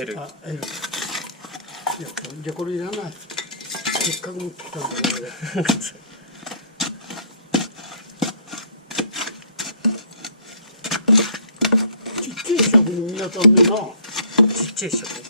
L。あ、L。いや、じゃあこれいらない。せっかく持ってきたんだけどね。ちっちゃい尺に見当たんねえな。ちっちゃい尺。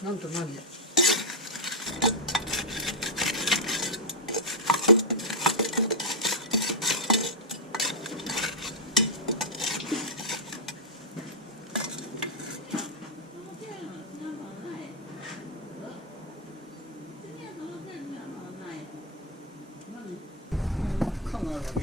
なんと何？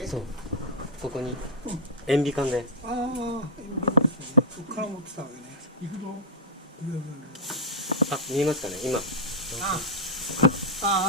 そう、ここに塩ビ管で。ああ、塩ビですね。ここから持ってたわけね。行くぞ。あ、見えますかね、今。あ、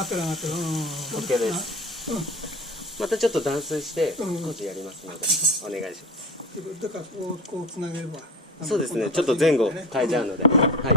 あってるあってる。OK です。またちょっと断水して工事やりますのでお願いします。だからこうつなげれば。そうですね。ちょっと前後変えちゃうので、はい。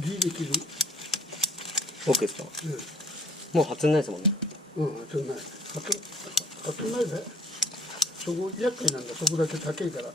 G できる。OK ですか。もう発んないですもんね。発んない。発んないぜ。そこ厄介なんだ。そこだけ高いから。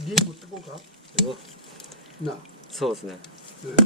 G 持ってこうか。なあ。そうですね。どうや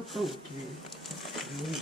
ったの？君。自分で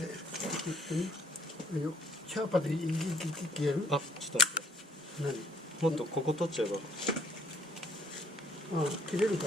シャーパーでギギギやる？あ、ちょっと待って。何？もっとここ取っちゃえば。あ、切れるか。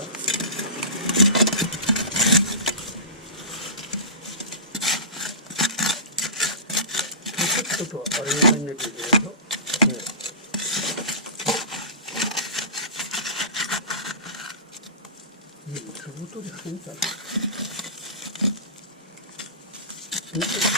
ちょっとあれが入んなきゃいけないぞ。仕事で入んだな。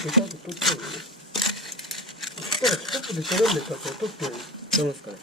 ベタで取っちゃうよね。そしたらストップで取れんでさ、取ってやる。取れますかね。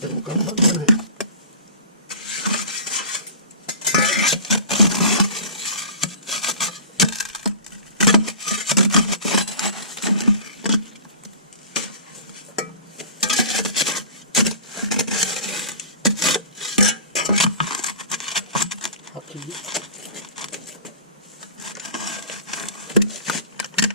でも頑張ってない。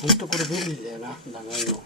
ほんとこれ便利だよな、長いの。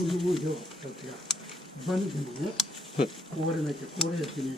そんなもんよ、だってが。バニでもね、壊れなきゃ壊れやしね。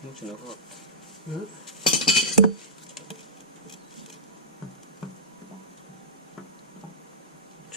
気持ち長かった。ち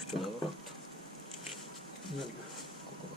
ょっと長かった。なんだ。ここが。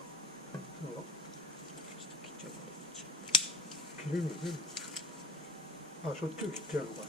そう。ちょっと切っちゃうか切れるよね。あ、そっちを切ってやるのか。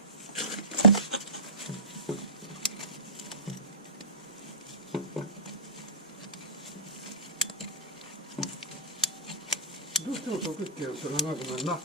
どうしてもそこってやると長くなるな。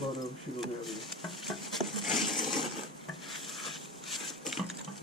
バラ後ろにある。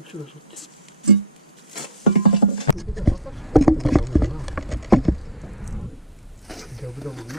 後ろそっち。逆だもんな。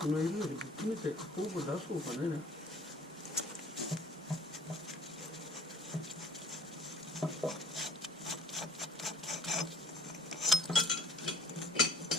その色よりぶっ詰めてポンポン出そうかね。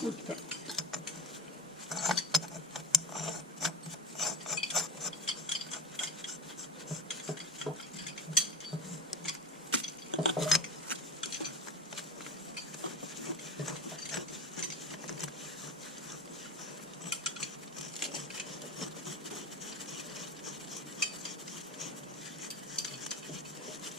こう来た。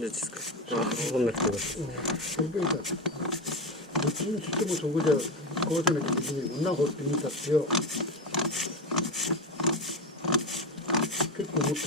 どっちですか。あ、こんな人が。それでさ、どっちにしてもそこじゃ壊さなきゃできないもんな、掘ってみたってよ。結構持って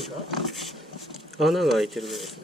た？穴が開いてるぐらいです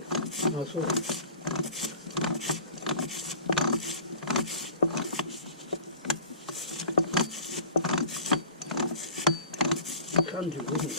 ね。あ、そう。35分だな。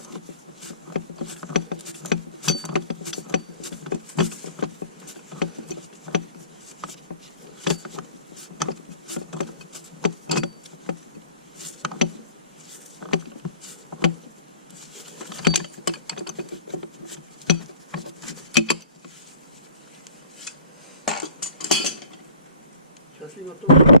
写真が撮る。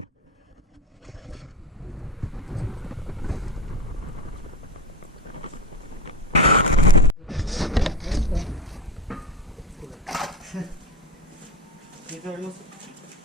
水あります？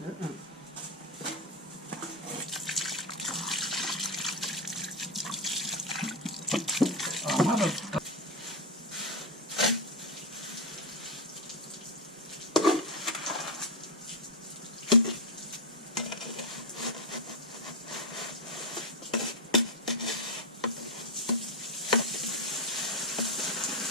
うん。